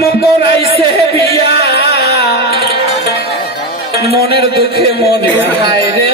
প্রথম করাইছে বিয়া মনের দুঃখে মনে হায় রে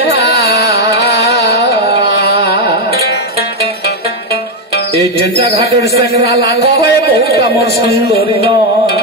এই জেন্টা ঘাটের সেংরা লাগা হয়ে বউটা মোর সুন্দরী নয়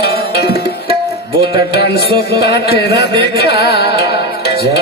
বোটা ডান্স তেরা দেখা যা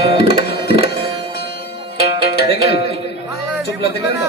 দেখলেন চুপলা দেখলেন তো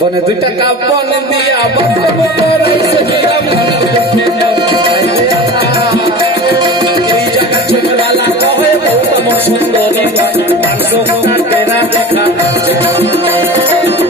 বনে দুইটা কাপন দিয়া বক্তব্য করাইছে বিয়া মনের দুঃখে এই জায়গা সেংরা লাগা হয়ে বউটা মোর সুন্দরী নয় ডান্স তেরা দেখা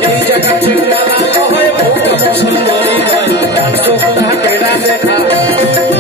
এই জায়গা সেংরা লাগা হয়ে বউটা মোর সুন্দরী নয় ডান্স তেরা দেখা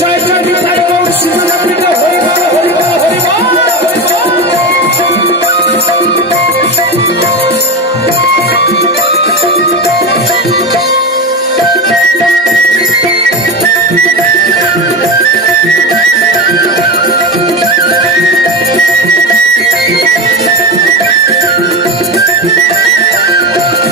জয় জয় জয় শিবরাত্রিতে হরিবল হরিবল হরিবল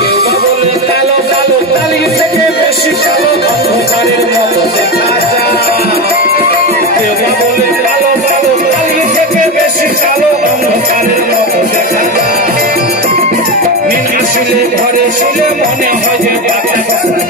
কেউ বলে কালো কালো কালি থেকে বেশি কালো অন্ধকারের মতো দেখা যায় কেউ বলে কালো কালো কালি থেকে বেশি কালো অন্ধকারের মতো দেখা যায় দিন আসলে ঘরে শুলে মনে হয় যে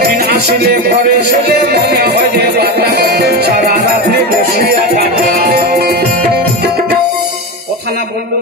দিন আসলে ঘরে শুলে মনে হয় যে সারা রাত্রি বসিয়া কাটা কথা না বলবো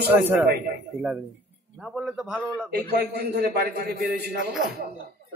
না বললে তো ভালো লাগবে। এই কয়েকদিন ধরে বাড়ি থেকে বেরোইছি না বাবা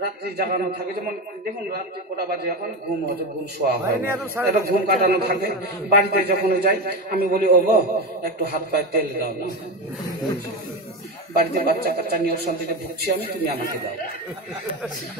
রাত্রি জাগানো থাকে যেমন দেখুন রাত্রি কটা বাজে এখন ঘুম হচ্ছে ঘুম শোয়া হয় একটা ঘুম কাটানো থাকে বাড়িতে যখন যাই আমি বলি ও গো একটু হাত পায়ে তেল দাও না বাড়িতে বাচ্চা কাচ্চা নিয়ে শান্তিতে ভুগছি আমি তুমি আমাকে দাও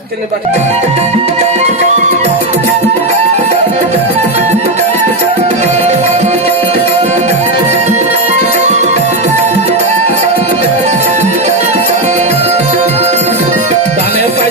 তেলে বাড়ি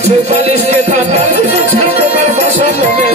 চৌপালিশ के छात्र भाषा मने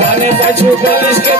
गाने पाछू पालिश के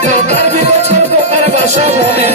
छात्र भाषा मने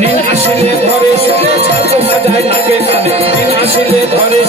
नील आसिले घरे शुले छात्र जाए नाके काने नील आसिले घरे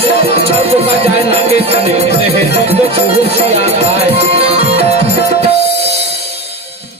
छात्र जाए नाके काने देखे शब्द चुहुसिया खाए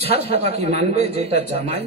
ছাড় পোকা কি মানবে যেটা জামাই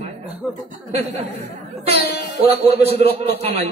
ওরা করবে শুধু রক্ত কামাই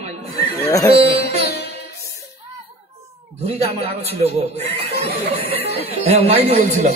ধুরিটা আমার আরো ছিল গো হ্যাঁ মাইনি বলছিল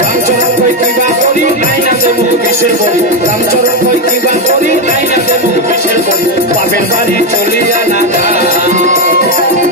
রামচরণ কই কিবা করি আইনা দেবো কিসের বলি রামচরণ কই কিবা করি আইনা দেবো কিসের বলি বাপের বাড়ি চলিয়া না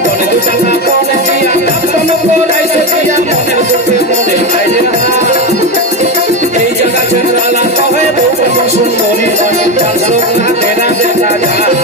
বলে দু টাকা পনে দিয়া কাপন করাইছে দিয়া মনের দুঃখে মনে খাইলে না এই জায়গা চন্দ্রালা কহে বউ সুন্দরী লোক না তেরা দেখা যায়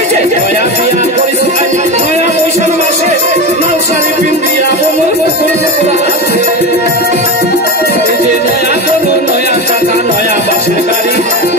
এই যে নয়া বিয়া করিস নয়া বৈশাখ মাসে নাও শাড়ি পিন্দিয়া বমর বকুল করা আছে এই যে নয়া করু নয়া চাকা নয়া বাসের গাড়ি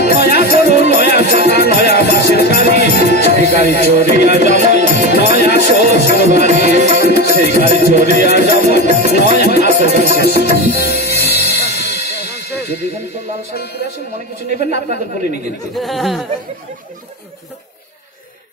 নয়া করু নয়া চাকা নয়া বাসের গাড়ি সেই গাড়ি চড়িয়া যাবো নয়া শ্বশুর বাড়ি সেই গাড়ি চড়িয়া যাবো নয়া আসর যদি এখানে তো লাল শাড়ি পরে আসেন মনে কিছু নেবেন না আপনাদের বলিনি কিন্তু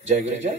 জয় গুরু জয়